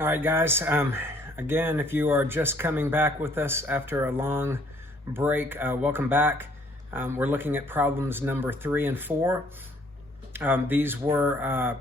All right, guys. Again, if you are just coming back with us after a long break, welcome back. We're looking at problems number 3 and 4. These were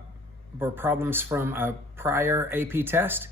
problems from a prior AP test,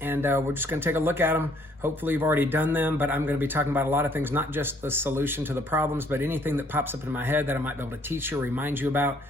and we're just going to take a look at them. Hopefully you've already done them, but I'm going to be talking about a lot of things, not just the solution to the problems, but anything that pops up in my head that I might be able to teach you or remind you about.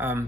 I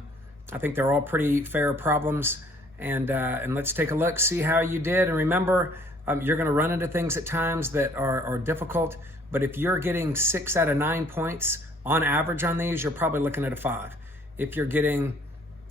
think they're all pretty fair problems. And let's take a look, see how you did. And remember, you're going to run into things at times that are difficult. But if you're getting 6 out of 9 points on average on these, you're probably looking at a 5. If you're getting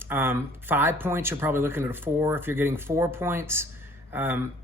5 points, you're probably looking at a 4. If you're getting 4 points,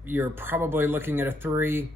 you're probably looking at a 3.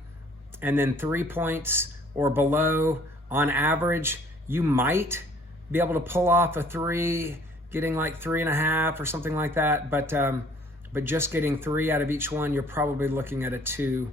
And then 3 points or below on average, you might be able to pull off a 3, getting like 3.5 or something like that, but just getting 3 out of each one, you're probably looking at a 2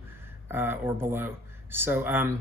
or below. So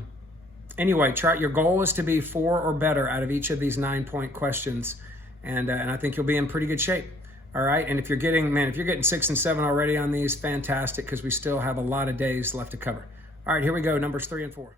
anyway, your goal is to be 4 or better out of each of these 9-point questions, and I think you'll be in pretty good shape. All right, and if you're getting 6 and 7 already on these, fantastic, because we still have a lot of days left to cover. All right, here we go, numbers 3 and 4.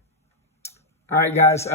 All right, guys,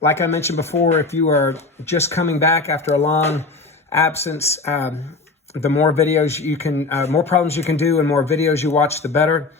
like I mentioned before, if you are just coming back after a long absence, the more videos you can, more problems you can do and more videos you watch, the better.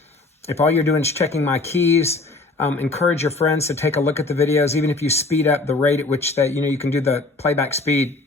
If all you're doing is checking my keys, encourage your friends to take a look at the videos, even if you speed up the rate at which you can do the playback speed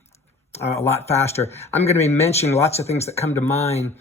a lot faster. I'm going to be mentioning lots of things that come to mind.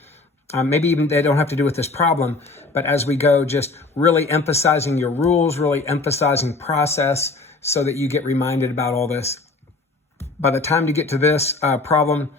Maybe even they don't have to do with this problem, but as we go, just really emphasizing your rules, really emphasizing process so that you get reminded about all this. By the time you get to this problem,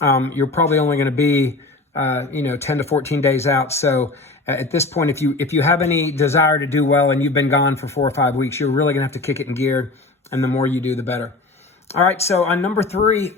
you're probably only going to be, 10 to 14 days out. So at this point, if you have any desire to do well and you've been gone for 4 or 5 weeks, you're really going to have to kick it in gear. And the more you do, the better. All right. So on number 3,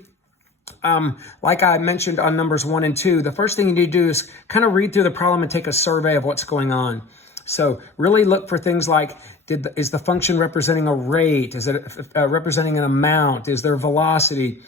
like I mentioned on numbers 1 and 2, the first thing you need to do is kind of read through the problem and take a survey of what's going on. So really look for things like, is the function representing a rate? Is it representing an amount? Is there velocity,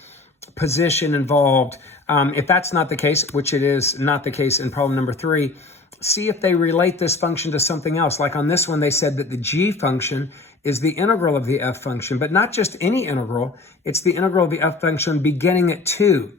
position involved? If that's not the case, which it is not the case in problem number 3, see if they relate this function to something else. Like on this one, they said that the g function is the integral of the f function, but not just any integral. It's the integral of the f function beginning at 2.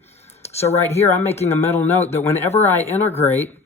So right here, I'm making a mental note that whenever I integrate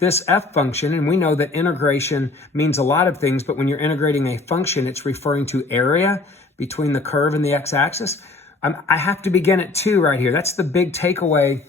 this f function, and we know that integration means a lot of things, but when you're integrating a function, it's referring to area between the curve and the x-axis. I have to begin at 2 right here. That's the big takeaway,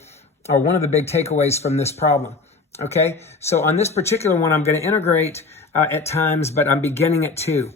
or one of the big takeaways from this problem. Okay, so on this particular one, I'm going to integrate at times, but I'm beginning at 2.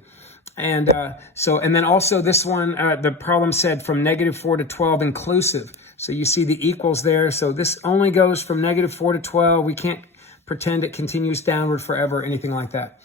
And then also this one, the problem said from -4 to 12 inclusive. So you see the equals there. So this only goes from -4 to 12. We can't pretend it continues downward forever, anything like that.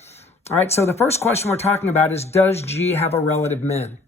All right, so the first question we're talking about is, does G have a relative min?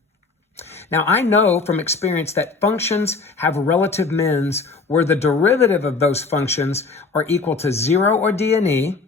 Now, I know from experience that functions have relative mins where the derivative of those functions are equal to 0 or D and E,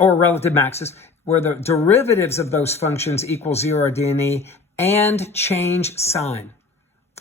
or relative maxes, where the derivatives of those functions equal 0 or D and E, and change sign,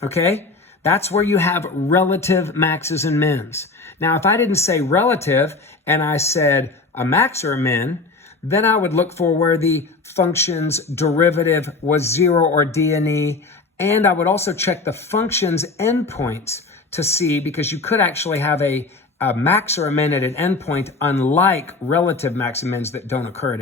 okay? That's where you have relative maxes and mins. Now, if I didn't say relative and I said a max or a min, then I would look for where the function's derivative was 0 or D and E, and I would also check the function's endpoints to see, because you could actually have a max or a min at an endpoint, unlike relative max and mins that don't occur at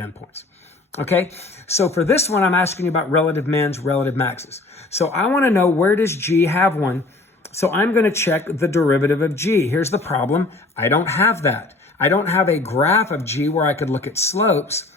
endpoints. Okay, so for this one, I'm asking you about relative mins, relative maxes. So I want to know, where does G have one? So I'm going to check the derivative of G. Here's the problem. I don't have that. I don't have a graph of G where I could look at slopes.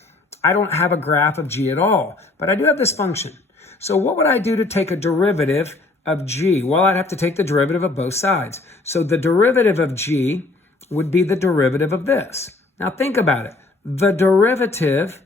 I don't have a graph of G at all, but I do have this function. So what would I do to take a derivative of G? Well, I'd have to take the derivative of both sides. So the derivative of G would be the derivative of this. Now think about it. The derivative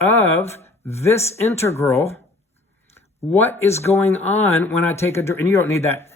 of this integral, what is going on when I take and you don't need that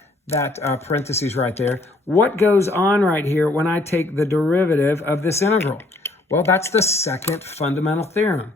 parentheses right there. What goes on right here when I take the derivative of this integral? Well, that's the second fundamental theorem,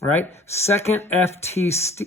right? Second FTC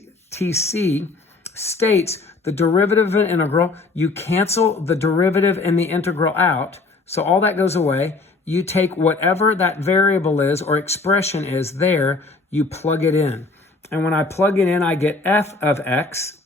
states the derivative of an integral, you cancel the derivative and the integral out. So all that goes away. You take whatever that variable is or expression is there, you plug it in. And when I plug it in, I get f of x.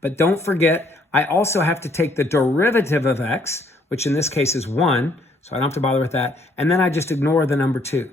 But don't forget, I also have to take the derivative of x, which in this case is 1, so I don't have to bother with that. And then I just ignore the number 2.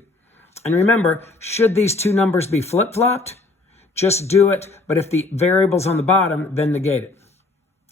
And remember, should these two numbers be flip-flopped, just do it. But if the variable's on the bottom, then negate it.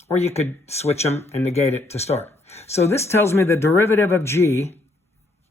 Or you could switch them and negate it to start. So this tells me the derivative of g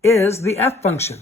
is the f function.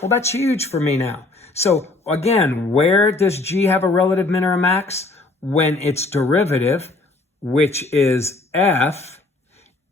Well, that's huge for me now. So again, where does g have a relative min or a max? When its derivative, which is f,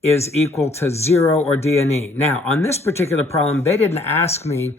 is equal to 0 or d and e. Now, on this particular problem, they didn't ask me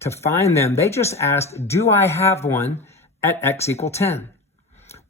to find them. They just asked, do I have one at x equal 10?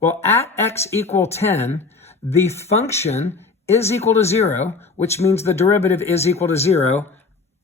Well, at x equal 10, the function is equal to 0, which means the derivative is equal to 0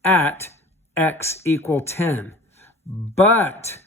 at x equal 10. But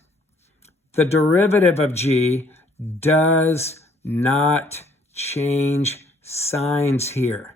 the derivative of g does not change signs here,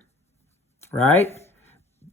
right?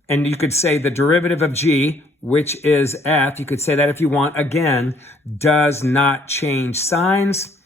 And you could say the derivative of g, which is f, you could say that if you want, again, does not change signs.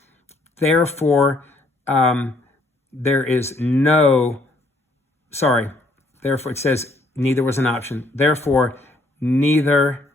Therefore, there is no, therefore it says neither was an option. Therefore, neither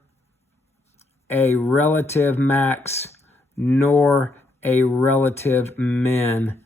a relative max nor a relative min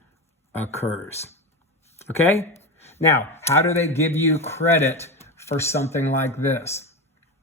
occurs. Okay? Now, how do they give you credit for something like this?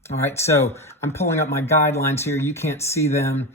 All right, so I'm pulling up my guidelines here. You can't see them,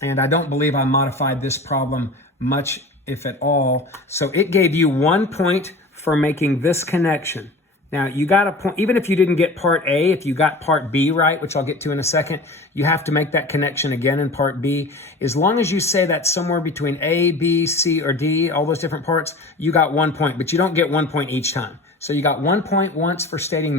and I don't believe I modified this problem much, if at all. So it gave you 1 point for making this connection. Now, you got a point, even if you didn't get part A, if you got part B right, which I'll get to in a second, you have to make that connection again in part B. As long as you say that's somewhere between A, B, C, or D, all those different parts, you got 1 point, but you don't get 1 point each time. So you got 1 point once for stating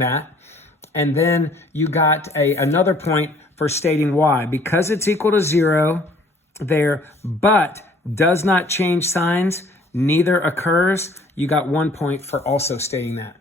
that, and then you got another point for stating why. Because it's equal to 0 there, but does not change signs, neither occurs, you got 1 point for also stating that.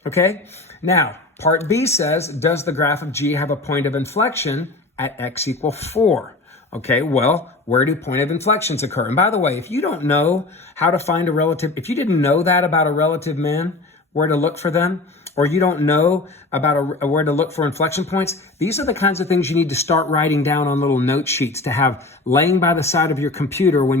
Okay, now part B says, does the graph of g have a point of inflection at x equal 4? Okay, well, where do point of inflections occur? And by the way, if you don't know how to find a relative, if you didn't know that about a relative min, where to look for them, or you don't know about where to look for inflection points, these are the kinds of things you need to start writing down on little note sheets to have laying by the side of your computer when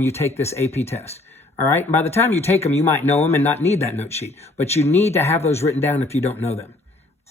you take this AP test. All right. By the time you take them, you might know them and not need that note sheet, but you need to have those written down if you don't know them.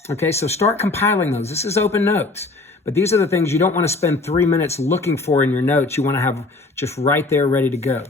Okay. So start compiling those. This is open notes, but these are the things you don't want to spend 3 minutes looking for in your notes. You want to have just right there ready to go.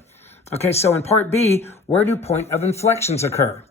Okay. So in part B, where do point of inflections occur?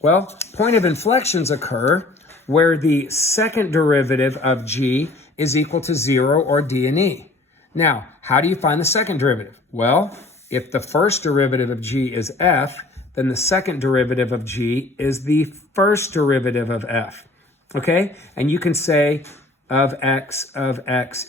Well, point of inflections occur where the second derivative of g is equal to 0 or d and e. Now, how do you find the second derivative? Well, if the first derivative of g is f, then the second derivative of g is the first derivative of f, okay? And you can say of x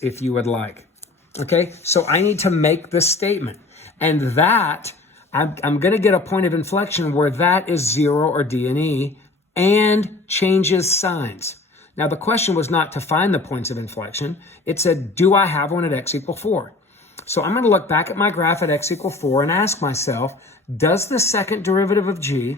if you would like, okay? So I need to make this statement, and that, I'm going to get a point of inflection where that is 0 or d and e and changes signs. Now, the question was not to find the points of inflection. It said, do I have one at x equal 4? So I'm going to look back at my graph at x equal 4 and ask myself, does the second derivative of g,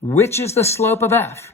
which is the slope of f?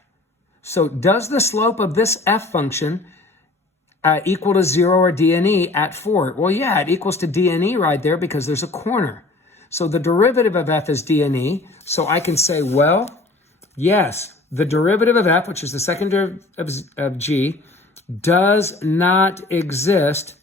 So does the slope of this f function equal to 0 or d and e at 4? Well, yeah, it equals to d and e right there because there's a corner. So the derivative of f is d and e. So I can say, well, yes, the derivative of f, which is the second derivative of g, does not exist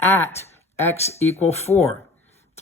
at x equal 4.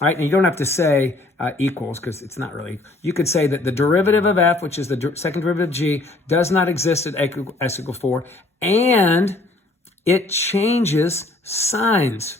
All right, and you don't have to say equals because it's not really. You could say that the derivative of f, which is the second derivative of g, does not exist at x equal 4, and it changes signs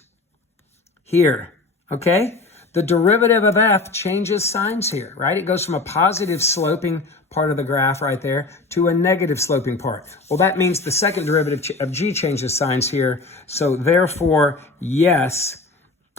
here, okay? The derivative of f changes signs here, right? It goes from a positive sloping part of the graph right there to a negative sloping part. Well, that means the second derivative of g changes signs here. So therefore, yes,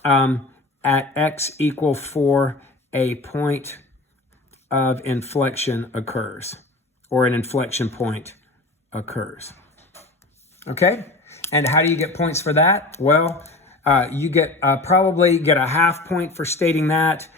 at x equal 4, a point of inflection occurs. or an inflection point occurs. Okay? And how do you get points for that? Well, you get probably get a half point for stating that.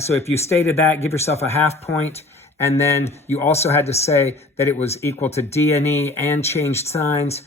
So if you stated that, give yourself a half point. And then you also had to say that it was equal to D and E and changed signs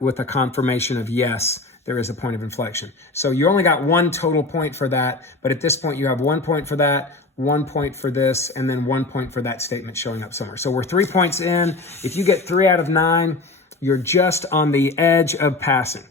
with a confirmation of yes, there is a point of inflection. So you only got one total point for that. But at this point, you have 1 point for that, 1 point for this, and then 1 point for that statement showing up somewhere. So we're 3 points in. If you get 3 out of 9, you're just on the edge of passing.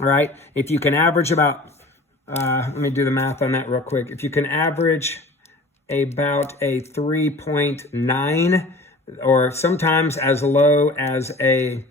All right. If you can average about, let me do the math on that real quick. If you can average about a 3.9 or sometimes as low as a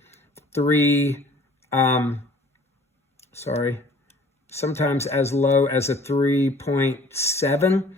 sometimes as low as a 3.7,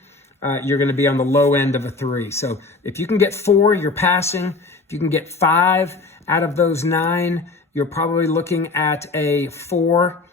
you're going to be on the low end of a 3. So if you can get 4, you're passing. If you can get 5 out of those 9, you're probably looking at a 4.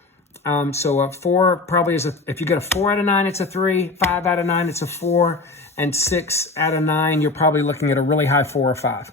So a 4 probably is if you get a 4 out of 9, it's a 3. 5 out of 9, it's a 4. And 6 out of 9, you're probably looking at a really high 4 or 5.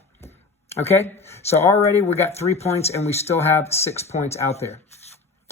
Okay? So already we got 3 points and we still have 6 points out there.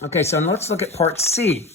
Okay, so let's look at part C.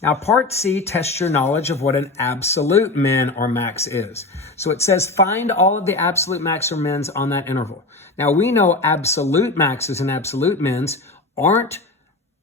Now, part C tests your knowledge of what an absolute min or max is. So it says find all of the absolute max or mins on that interval. Now, we know absolute maxes and absolute mins aren't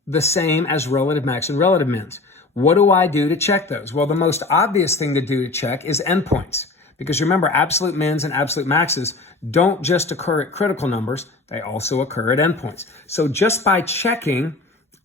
the same as relative max and relative mins. What do I do to check those? Well, the most obvious thing to do to check is endpoints. Because remember, absolute mins and absolute maxes don't just occur at critical numbers, they also occur at endpoints. So just by checking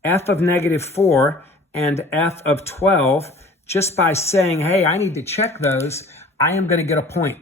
f of -4 and f of 12, just by saying, hey, I need to check those, I am going to get a point,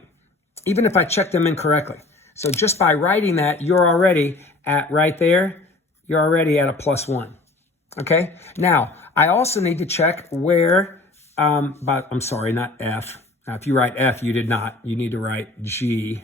even if I check them incorrectly. So just by writing that, you're already at right there, you're already at a +1. Okay? Now, I also need to check where, but I'm sorry, not f. Now, if you write f, you did not. You need to write g.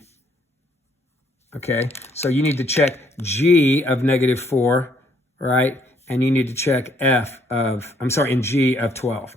Okay? So you need to check g of -4, right? And you need to check and g of 12.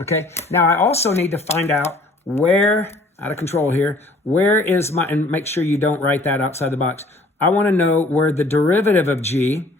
Okay? Now, I also need to find out where, out of control here, where is my, and make sure you don't write that outside the box. I want to know where the derivative of g,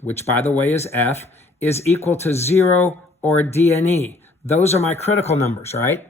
which by the way is f, is equal to 0 or d and e. Those are my critical numbers, right?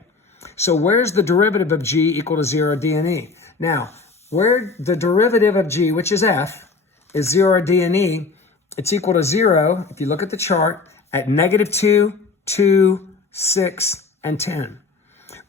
So where's the derivative of g equal to 0, d and e? Now, where the derivative of g, which is f, is 0, d and e, it's equal to 0, if you look at the chart, at -2, 2, 6, and 10.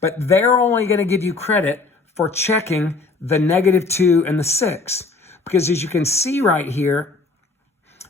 But they're only going to give you credit for checking the -2 and the 6. Because as you can see right here,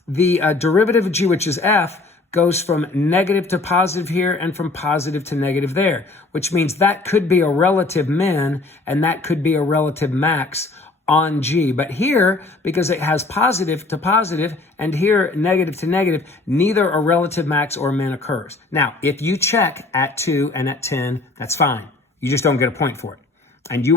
the derivative of g, which is f, goes from negative to positive here and from positive to negative there, which means that could be a relative min and that could be a relative max on g. But here, because it has positive to positive and here negative to negative, neither a relative max or min occurs. Now, if you check at 2 and at 10, that's fine. You just don't get a point for it. And you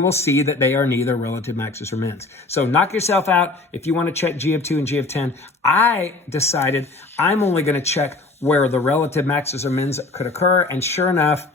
will see that they are neither relative maxes or mins. So knock yourself out if you want to check g of 2 and g of 10. I decided I'm only going to check where the relative maxes or mins could occur. And sure enough,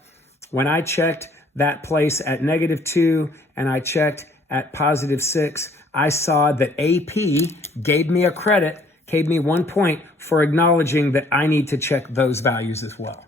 when I checked that place at -2 and I checked at +6, I saw that AP gave me a credit, gave me 1 point for acknowledging that I need to check those values as well.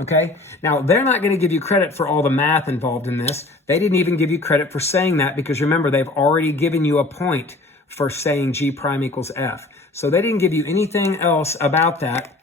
Okay? Now, they're not going to give you credit for all the math involved in this. They didn't even give you credit for saying that because remember, they've already given you a point for saying G prime equals F. So they didn't give you anything else about that.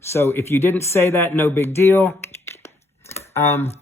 So if you didn't say that, no big deal. I'm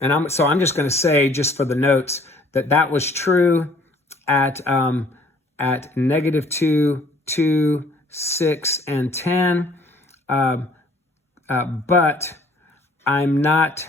just going to say, just for the notes, that was true at -2, 2, 6, and 10. But I'm not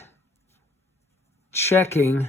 checking,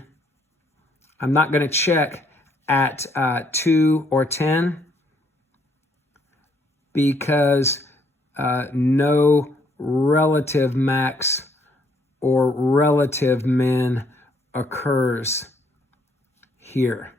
I'm not going to check at 2 or 10 because no relative max or relative min occurs here.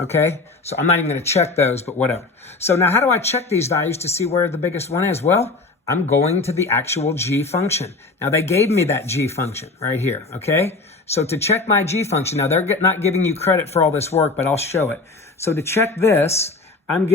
Okay, so I'm not even going to check those, but whatever. So now how do I check these values to see where the biggest one is? Well, I'm going to the actual g function. Now they gave me that g function right here, okay? So to check my G function, now they're not giving you credit for all this work, but I'll show it. So to check this, I'm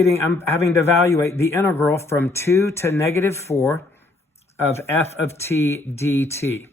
having to evaluate the integral from 2 to -4 of f of t dt.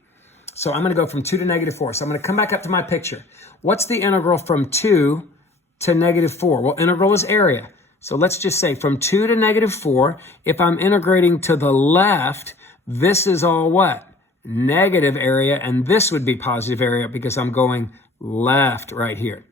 So I'm going to go from 2 to -4. So I'm going to come back up to my picture. What's the integral from 2 to -4? Well, integral is area. So let's just say from 2 to -4, if I'm integrating to the left, this is all what? Negative area, and this would be positive area because I'm going left right here.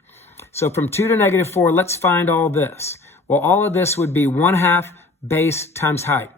So from 2 to -4, let's find all this. Well, all of this would be 1/2 base times height.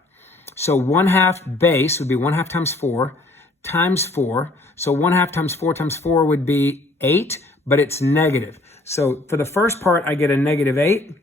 So 1/2 base would be 1/2 times 4 times 4. So 1/2 times 4 times 4 would be 8, but it's negative. So for the first part, I get a -8.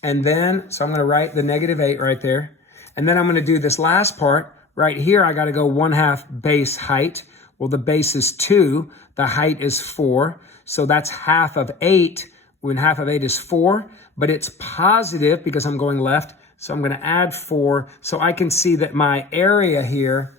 And then, so I'm going to write the -8 right there. And then I'm going to do this last part. Right here, I got to go 1/2 base height. Well, the base is 2. The height is 4. So that's half of 8. When half of 8 is 4. But it's positive because I'm going left. So I'm going to add 4. So I can see that my area here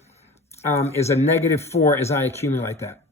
is a -4 as I accumulate that.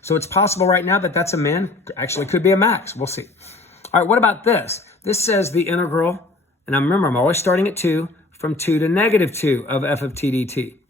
So it's possible right now that that's a min. Actually, could be a max. We'll see. All right, what about this? This says the integral, and I remember I'm always starting at 2, from 2 to -2 of f of t dt.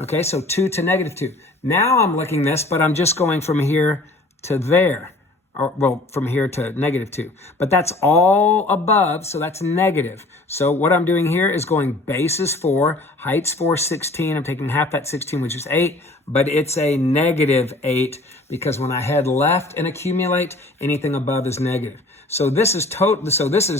Okay, so 2 to -2. Now I'm looking this, but I'm just going from here to there. Or, well, from here to -2. But that's all above, so that's negative. So what I'm doing here is going base is 4, height's 4, 16. I'm taking half that 16, which is 8. But it's a -8 because when I head left and accumulate, anything above is negative. So this is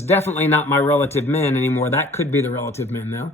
definitely not my relative min anymore. That could be the relative min though.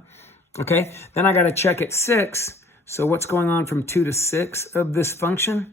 Okay, then I got to check at 6. So what's going on from 2 to 6 of this function?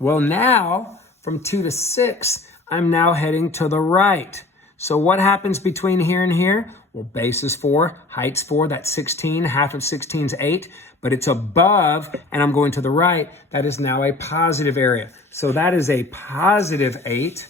Well, now from 2 to 6, I'm now heading to the right. So what happens between here and here? Well, base is 4, height's 4, that's 16, half of 16 is 8, but it's above, and I'm going to the right. That is now a positive area. So that is a positive 8.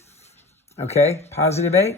Okay, positive 8.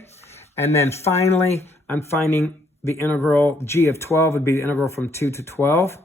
And then finally, I'm finding the integral, g of 12 would be the integral from 2 to 12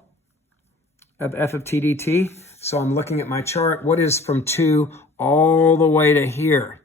of f of t dt. So I'm looking at my chart. What is from 2 all the way to here?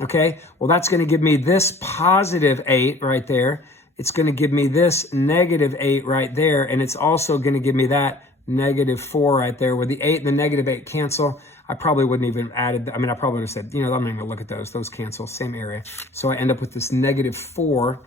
Okay, well, that's going to give me this positive 8 right there. It's going to give me this -8 right there. And it's also going to give me that -4 right there, where the 8 and the -8 cancel. I probably wouldn't even have added, I mean, I probably would have said, I'm not even going to look at those. Those cancel, same area. So I end up with this -4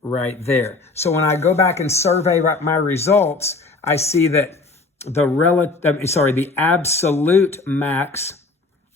right there. So when I go back and survey my results, I see that the absolute max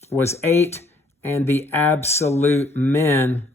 was 8 and the absolute min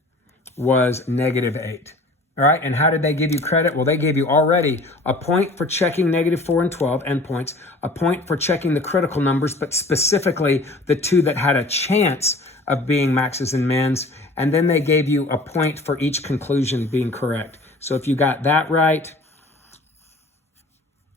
was -8. All right, and how did they give you credit? Well, they gave you already a point for checking -4 and 12 endpoints, a point for checking the critical numbers, but specifically the 2 that had a chance of being maxes and mins, and then they gave you a point for each conclusion being correct. So if you got that right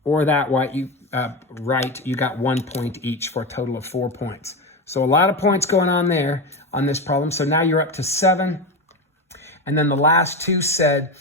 or that right, you got 1 point each for a total of 4 points. So a lot of points going on there on this problem. So now you're up to 7. And then the last 2 said,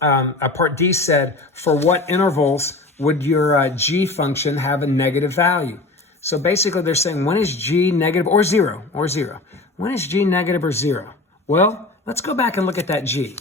part D said, for what intervals would your G function have a negative value? So basically they're saying, when is G negative or 0? When is G negative or 0? Well, let's go back and look at that G,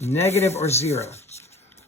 negative or 0.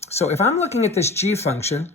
So if I'm looking at this G function,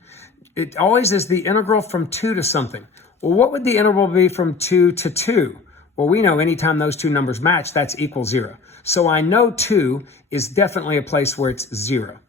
it always is the integral from 2 to something. Well, what would the interval be from 2 to 2? Well, we know anytime those 2 numbers match, that's equal 0. So I know 2 is definitely a place where it's 0.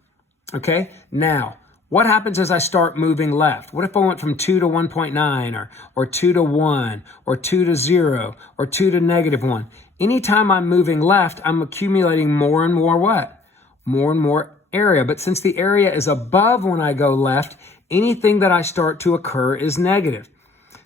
Okay? Now, what happens as I start moving left? What if I went from 2 to 1.9 or 2 to 1 or 2 to 0 or 2 to -1? Anytime I'm moving left, I'm accumulating more and more what? More and more area. But since the area is above when I go left, anything that I start to occur is negative.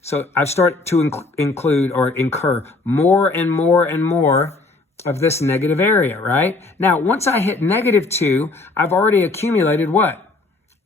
So I start to include or incur more and more and more of this negative area, right? Now, once I hit -2, I've already accumulated what?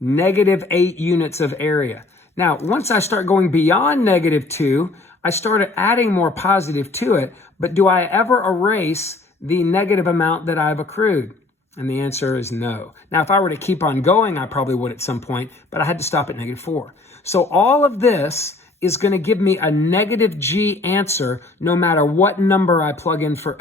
-8 units of area. Now, once I start going beyond -2, I started adding more positive to it, but do I ever erase the negative amount that I've accrued? And the answer is no. Now, if I were to keep on going, I probably would at some point, but I had to stop at -4. So all of this is going to give me a negative g answer no matter what number I plug in for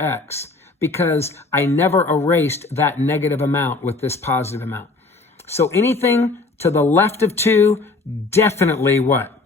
x, because I never erased that negative amount with this positive amount. So anything to the left of 2, definitely what?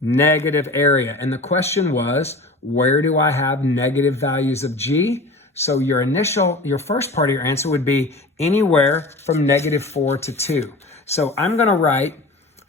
Negative area. And the question was, where do I have negative values of g? So your first part of your answer would be anywhere from -4 to 2. So I'm going to write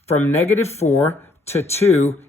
from -4 to 2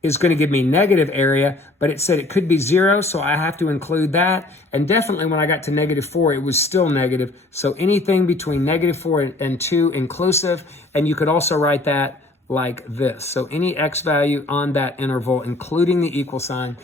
is going to give me negative area, but it said it could be 0, so I have to include that. And definitely when I got to -4, it was still negative. So anything between -4 and 2 inclusive, and you could also write that like this. So any x value on that interval, including the equal sign,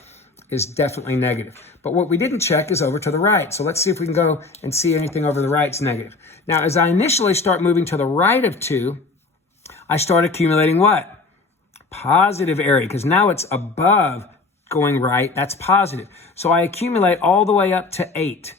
is definitely negative. But what we didn't check is over to the right. So let's see if we can go and see anything over the right's negative. Now, as I initially start moving to the right of 2, I start accumulating what? Positive area, because now it's above going right. That's positive. So I accumulate all the way up to 8.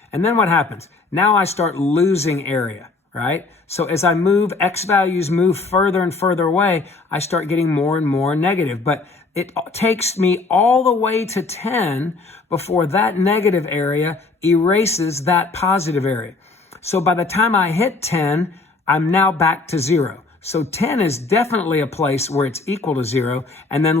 And then what happens? Now I start losing area, right? So as I move, x values move further and further away, I start getting more and more negative. But it takes me all the way to 10 before that negative area erases that positive area. So by the time I hit 10, I'm now back to 0. So 10 is definitely a place where it's equal to 0. And then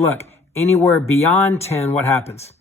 look, anywhere beyond 10, what happens?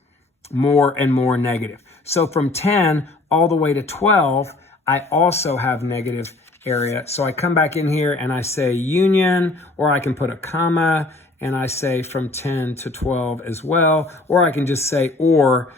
More and more negative. So from 10 all the way to 12, I also have negative area. So I come back in here and I say union, or I can put a comma and I say from 10 to 12 as well. Or I can just say, or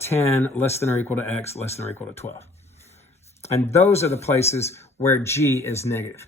10 less than or equal to x less than or equal to 12. And those are the places where g is negative.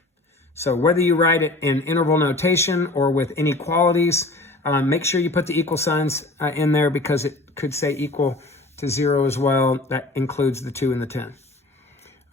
So whether you write it in interval notation or with inequalities, make sure you put the equal signs in there, because it could say equal to 0 as well. That includes the 2 and the 10.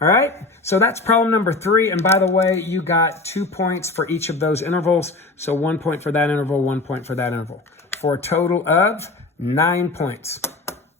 All right, so that's problem number 3. And by the way, you got 2 points for each of those intervals. So 1 point for that interval, 1 point for that interval, for a total of 9 points.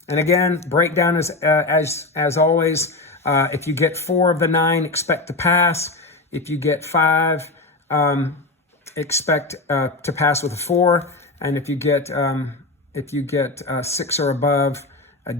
And again, breakdown is as always. If you get 4 of the 9, expect to pass. If you get 5, expect to pass with a 4. And if you get 6 or above,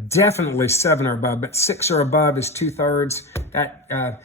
definitely 7 or above, but 6 or above is 2/3. That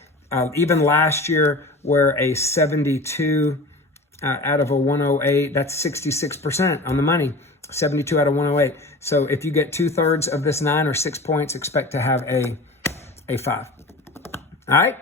even last year, where a 72 out of a 108, that's 66% on the money. 72 out of 108. So if you get 2/3 of this 9 or 6 points, expect to have a 5. All right.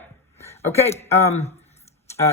Okay.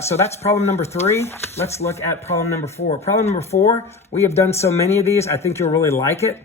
So that's problem number 3. Let's look at problem number 4. Problem number 4, we have done so many of these. I think you'll really like it.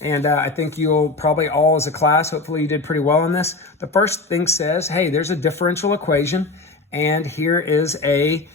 And I think you'll probably all as a class, hopefully you did pretty well on this. The first thing says, hey, there's a differential equation. And here is a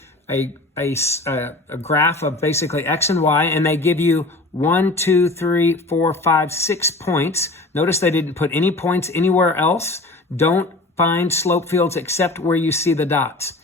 graph of basically x and y. And they give you 1, 2, 3, 4, 5, 6 points. Notice they didn't put any points anywhere else. Don't find slope fields except where you see the dots.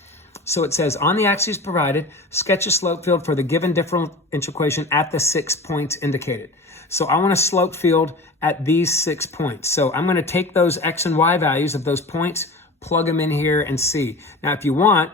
So it says, on the axes provided, sketch a slope field for the given differential equation at the 6 points indicated. So I want a slope field at these 6 points. So I'm going to take those x and y values of those points, plug them in here and see. Now, if you want,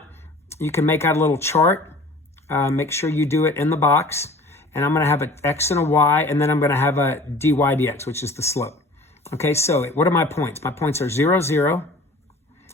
you can make out a little chart. Make sure you do it in the box. And I'm going to have an x and a y, and then I'm going to have a dy dx, which is the slope. Okay, so what are my points? My points are 0, 0.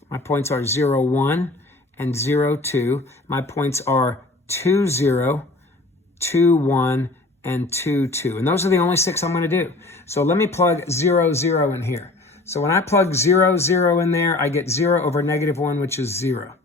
My points are 0, 1, and 0, 2. My points are 2, 0, 2, 1, and 2, 2. And those are the only 6 I'm going to do. So let me plug 0, 0 in here. So when I plug 0, 0 in there, I get 0 over -1, which is 0.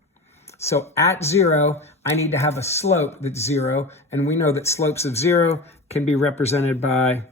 So at 0, I need to have a slope that's 0. And we know that slopes of 0 can be represented by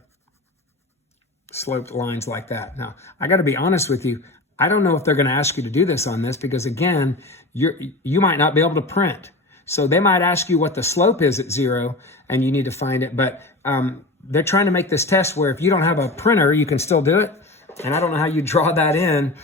sloped lines like that. Now, I got to be honest with you. I don't know if they're going to ask you to do this on this, because again, you might not be able to print. So they might ask you what the slope is at 0, and you need to find it. But they're trying to make this test where if you don't have a printer, you can still do it. And I don't know how you draw that in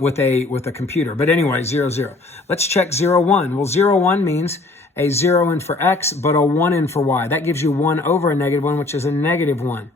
with a computer. But anyway, 0, 0. Let's check 0, 1. Well, 0, 1 means a 0 in for x, but a 1 in for y. That gives you 1 over a -1, which is a -1.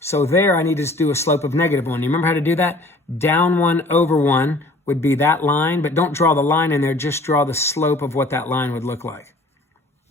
So there I need to do a slope of -1. You remember how to do that? Down 1 over 1 would be that line, but don't draw the line in there. Just draw the slope of what that line would look like.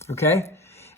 Okay?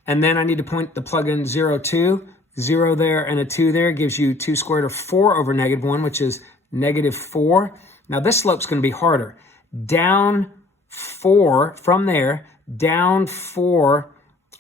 And then I need to plug in 0, 2. 0 there and a 2 there gives you 2 squared root of 4 over negative 1, which is negative 4. Now this slope's going to be harder. Down 4 from there, down 4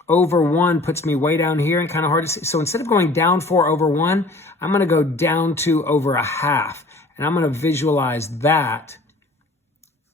over 1 puts me way down here and kind of hard to see. So instead of going down 4 over 1, I'm going to go down 2 over a half. And I'm going to visualize that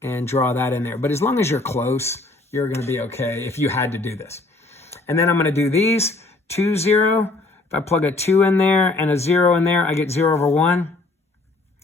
and draw that in there. But as long as you're close, you're going to be okay if you had to do this. And then I'm going to do these, 2, 0. If I plug a 2 in there and a 0 in there, I get 0 over 1.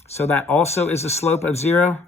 So that also is a slope of 0.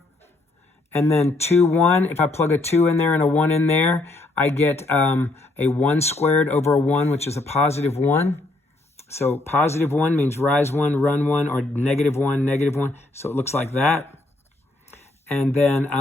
And then 2, 1. If I plug a 2 in there and a 1 in there, I get a 1 squared over a 1, which is a positive 1. So positive 1 means rise 1, run 1, or negative 1, negative 1. So it looks like that. And then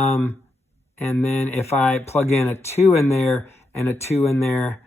if I plug in a 2 in there and a 2 in there,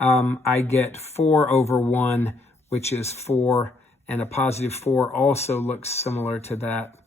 I get 4 over 1, which is 4, and a positive 4 also looks similar to that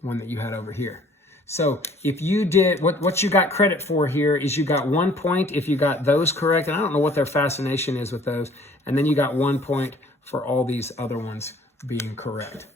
one that you had over here. So if you did, what you got credit for here is you got 1 point if you got those correct, and I don't know what their fascination is with those, and then you got 1 point for all these other ones being correct.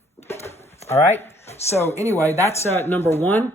All right, so anyway, that's number 1.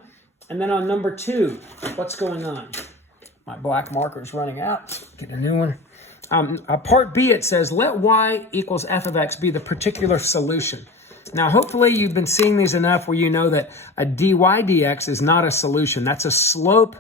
And then on number 2, what's going on? My black marker's running out. Get a new one. Part B, it says, let y equals f of x be the particular solution. Now, hopefully you've been seeing these enough where you know that a dy dx is not a solution. That's a slope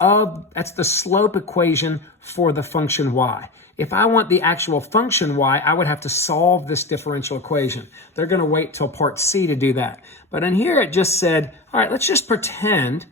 that's the slope equation for the function y. If I want the actual function y, I would have to solve this differential equation. They're going to wait till part C to do that. But in here, it just said, all right, let's just pretend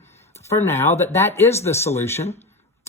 for now that that is the solution.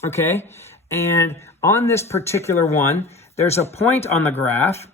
Okay, and on this particular one, there's a point on the graph,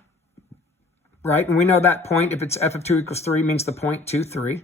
right? And we know that point, if it's f of 2 equals 3, means the point 2, 3.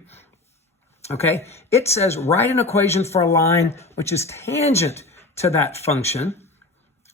Okay, it says write an equation for a line which is tangent to that function,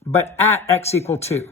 but at x equal 2.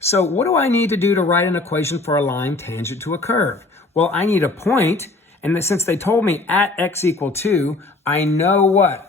So what do I need to do to write an equation for a line tangent to a curve? Well, I need a point, and since they told me at x equal 2, I know what?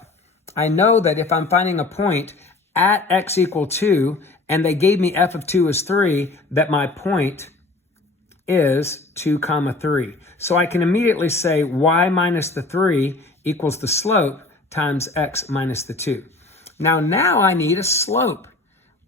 I know that if I'm finding a point at x equal 2, and they gave me f of 2 as 3, that my point is 2, 3. So I can immediately say y minus the 3 equals the slope times x minus the 2. Now I need a slope.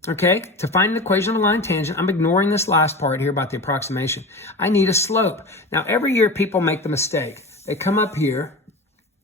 Okay, to find an equation of a line tangent, I'm ignoring this last part here about the approximation. I need a slope. Now, every year people make the mistake. They come up here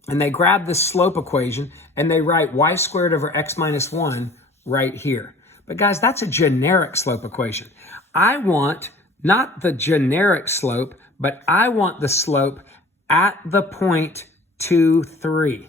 and they grab this slope equation and they write y squared over x minus 1 right here. But guys, that's a generic slope equation. I want not the generic slope, but I want the slope at the point 2, 3.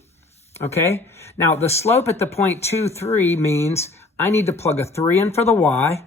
Okay, now the slope at the point 2, 3 means I need to plug a 3 in for the y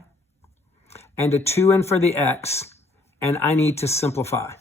and a 2 in for the x, and I need to simplify.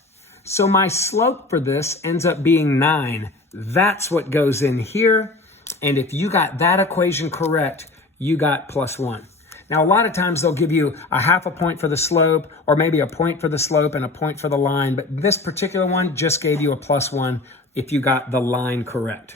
So my slope for this ends up being 9. That's what goes in here. And if you got that equation correct, you got +1. Now, a lot of times they'll give you a half a point for the slope, or maybe a point for the slope and a point for the line. But this particular one just gave you a +1 if you got the line correct.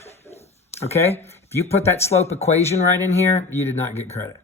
Okay? If you put that slope equation right in here, you did not get credit.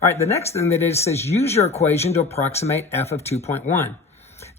All right, the next thing that it says, use your equation to approximate f of 2.1.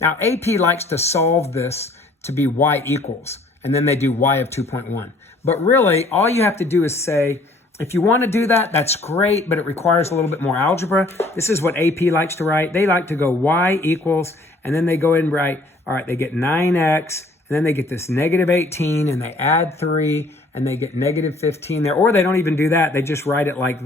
Now, AP likes to solve this to be y equals, and then they do y of 2.1. But really, all you have to do is say, if you want to do that, that's great, but it requires a little bit more algebra. This is what AP likes to write. They like to go y equals, and then they go in and write, all right, they get 9x, and then they get this -18, and they add 3, and they get -15 there. Or they don't even do that. They just write it like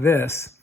this,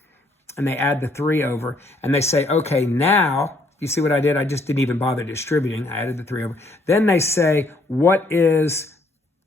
and they add the 3 over, and they say, okay, now, you see what I did? I just didn't even bother distributing. I added the 3 over. Then they say, what is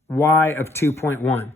y of 2.1?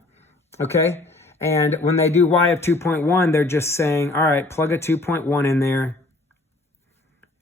Okay? And when they do y of 2.1, they're just saying, all right, plug a 2.1 in there,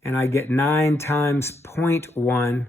and I get 9 times 0.1,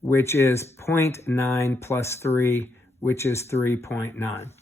which is 0.9 plus 3, which is 3.9.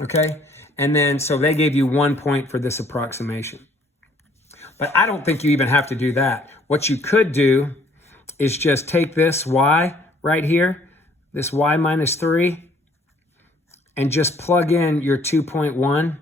Okay? And then, so they gave you 1 point for this approximation. But I don't think you even have to do that. What you could do is just take this y right here, this y minus 3, and just plug in your 2.1,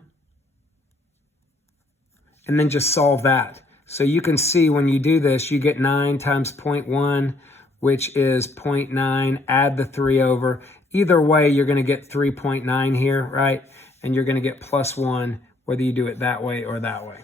and then just solve that. So you can see when you do this, you get 9 times 0.1, which is 0.9, add the 3 over. Either way, you're going to get 3.9 here, right? And you're going to get plus 1, whether you do it that way or that way.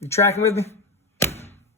You tracking with me?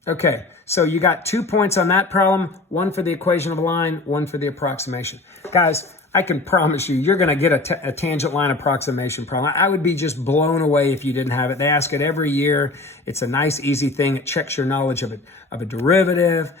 Okay, so you got 2 points on that problem, 1 for the equation of a line, 1 for the approximation. Guys, I can promise you, you're going to get a tangent line approximation problem. I would be just blown away if you didn't have it. They ask it every year. It's a nice, easy thing. It checks your knowledge of a derivative,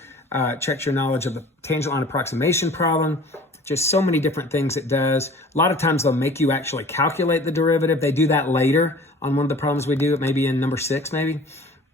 checks your knowledge of the tangent line approximation problem. Just so many different things it does. A lot of times they'll make you actually calculate the derivative. They do that later on one of the problems we do, maybe in number 6, maybe,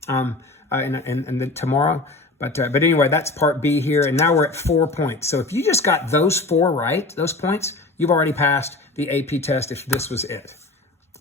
and then tomorrow. But anyway, that's part B here, and now we're at 4 points. So if you just got those 4 right, those points, you've already passed the AP test if this was it.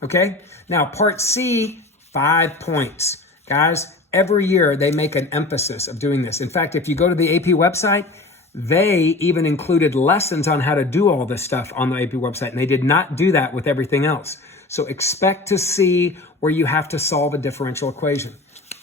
Okay? Now, part C, 5 points. Guys, every year they make an emphasis of doing this. In fact, if you go to the AP website, they even included lessons on how to do all this stuff on the AP website, and they did not do that with everything else. So expect to see where you have to solve a differential equation.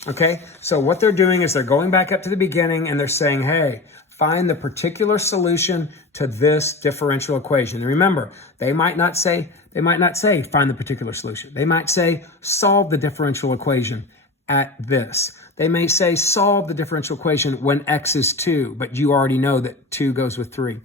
Okay, so what they're doing is they're going back up to the beginning and they're saying, hey, find the particular solution to this differential equation. And remember, they might not say find the particular solution. They might say solve the differential equation at this. They may say solve the differential equation when x is 2, but you already know that 2 goes with 3.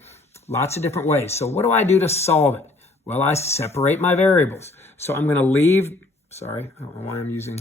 Lots of different ways. So what do I do to solve it? Well, I separate my variables. So I'm going to leave, sorry, I don't know why I'm using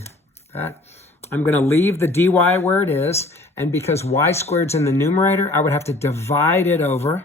that. I'm going to leave the dy where it is, and because y squared's in the numerator, I would have to divide it over,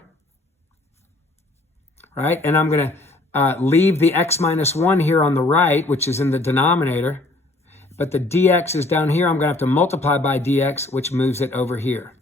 right? And I'm going to leave the x minus 1 here on the right, which is in the denominator, but the dx is down here. I'm going to have to multiply by dx, which moves it over here.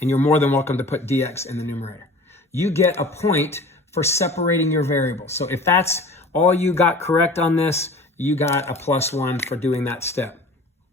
And you're more than welcome to put dx in the numerator. You get a point for separating your variables. So if that's all you got correct on this, you got a plus 1 for doing that step.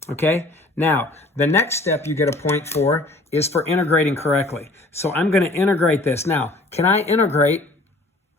Okay, now the next step you get a point for is for integrating correctly. So I'm going to integrate this. Now, can I integrate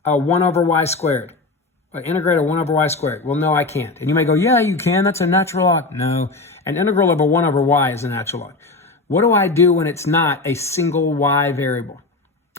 a 1 over y squared? Integrate a 1 over y squared? Well, no, I can't. And you may go, yeah, you can. That's a natural log. No, an integral of a 1 over y is a natural log. What do I do when it's not a single y variable?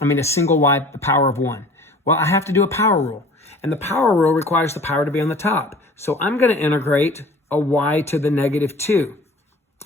I mean, a single y, the power of 1. Well, I have to do a power rule. And the power rule requires the power to be on the top. So I'm going to integrate a y to the negative 2.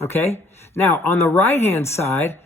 Okay? Now, on the right-hand side,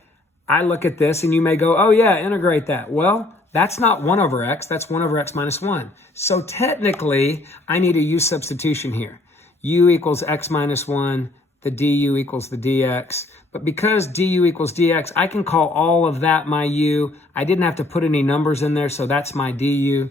I look at this and you may go, oh yeah, integrate that. Well, that's not 1 over x, that's 1 over x minus 1. So technically, I need a u substitution here. U equals x minus 1, the du equals the dx. But because du equals dx, I can call all of that my u. I didn't have to put any numbers in there, so that's my du.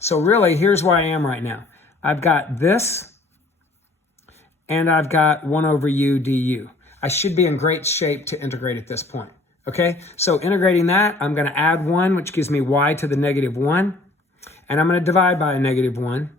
So really, here's where I am right now. I've got this, and I've got 1 over u du. I should be in great shape to integrate at this point, okay? So integrating that, I'm going to add 1, which gives me y to the negative 1, and I'm going to divide by a negative 1.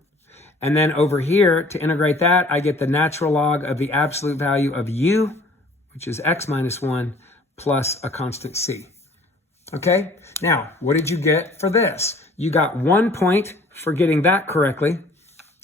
And then over here, to integrate that, I get the natural log of the absolute value of u, which is x minus 1, plus a constant c, okay? Now, what did you get for this? You got 1 point for getting that correctly,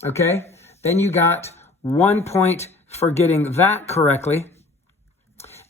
okay? Then you got 1 point for getting that correctly.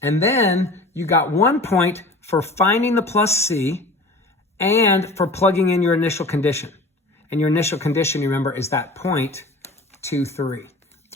And then you got 1 point for finding the plus C and for plugging in your initial condition. And your initial condition, remember, is that 0.23.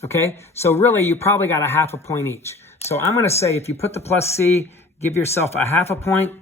Okay? So really, you probably got a half a point each. So I'm going to say if you put the plus C, give yourself a half a point.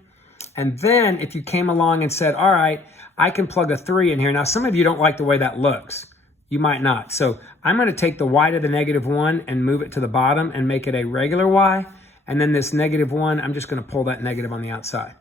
And then if you came along and said, all right, I can plug a 3 in here. Now, some of you don't like the way that looks. You might not. So I'm going to take the y to the negative 1 and move it to the bottom and make it a regular y. And then this negative 1, I'm just going to pull that negative on the outside.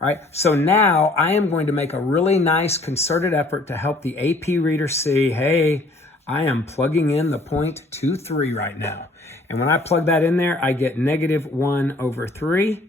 All right. So now I am going to make a really nice concerted effort to help the AP reader see, hey, I am plugging in the 0.23 right now. And when I plug that in there, I get negative 1 over 3.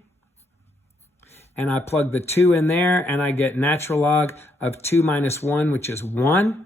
And I plug the 2 in there, and I get natural log of 2 minus 1, which is 1.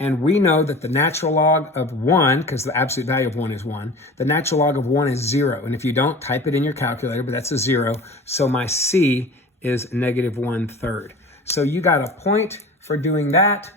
And we know that the natural log of 1, because the absolute value of 1 is 1, the natural log of 1 is 0. And if you don't, type it in your calculator, but that's a 0. So my C is negative 1/3. So you got a point for doing that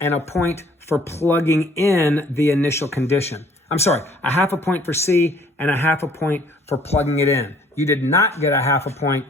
and a point for plugging in the initial condition. I'm sorry, a half a point for C and a half a point for plugging it in. You did not get a half a point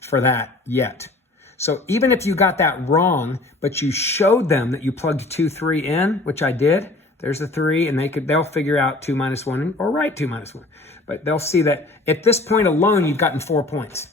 for that yet. So even if you got that wrong, but you showed them that you plugged 2, 3 in, which I did, there's the 3, and they'll figure out 2 minus 1 or write 2 minus 1. But they'll see that at this point alone, you've gotten 4 points.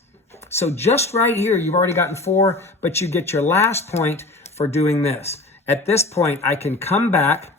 So just right here, you've already gotten 4, but you get your last point for doing this. At this point, I can come back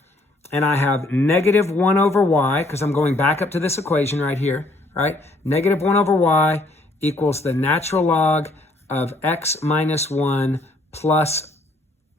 and I have negative 1 over y, because I'm going back up to this equation right here, right? Negative 1 over y equals the natural log of x minus 1 plus,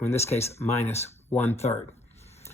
in this case, minus 1/3.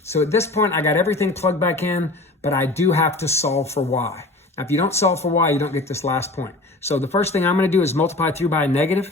So at this point, I got everything plugged back in, but I do have to solve for y. Now, if you don't solve for y, you don't get this last point. So the first thing I'm going to do is multiply through by a negative.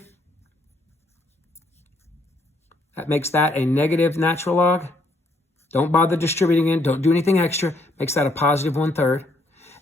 That makes that a negative natural log. Don't bother distributing it. Don't do anything extra. Makes that a positive 1/3.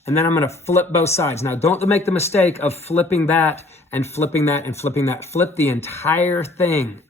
And then I'm going to flip both sides. Now, don't make the mistake of flipping that and flipping that and flipping that. Flip the entire thing.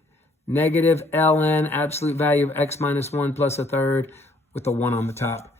Negative ln absolute value of x minus 1 plus 1/3 with a 1 on the top.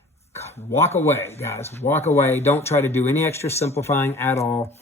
Walk away, guys. Walk away. Don't try to do any extra simplifying at all.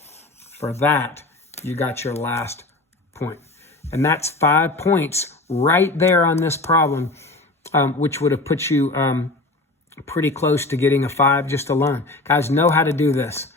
For that, you got your last point. And that's 5 points right there on this problem, which would have put you pretty close to getting a 5 just alone. Guys, know how to do this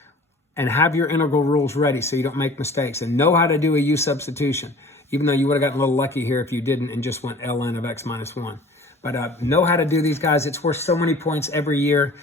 and have your integral rules ready so you don't make mistakes, and know how to do a U substitution, even though you would have gotten a little lucky here if you didn't and just went ln of x minus 1. But know how to do these, guys. It's worth so many points every year.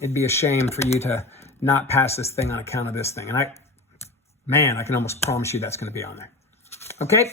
It'd be a shame for you to not pass this thing on account of this thing. And I can almost promise you that's going to be on there. Okay.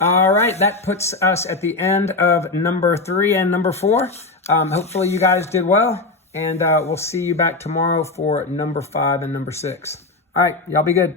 All right. That puts us at the end of number 3 and number 4. Hopefully you guys did well, and we'll see you back tomorrow for number 5 and number 6. All right. Y'all be good.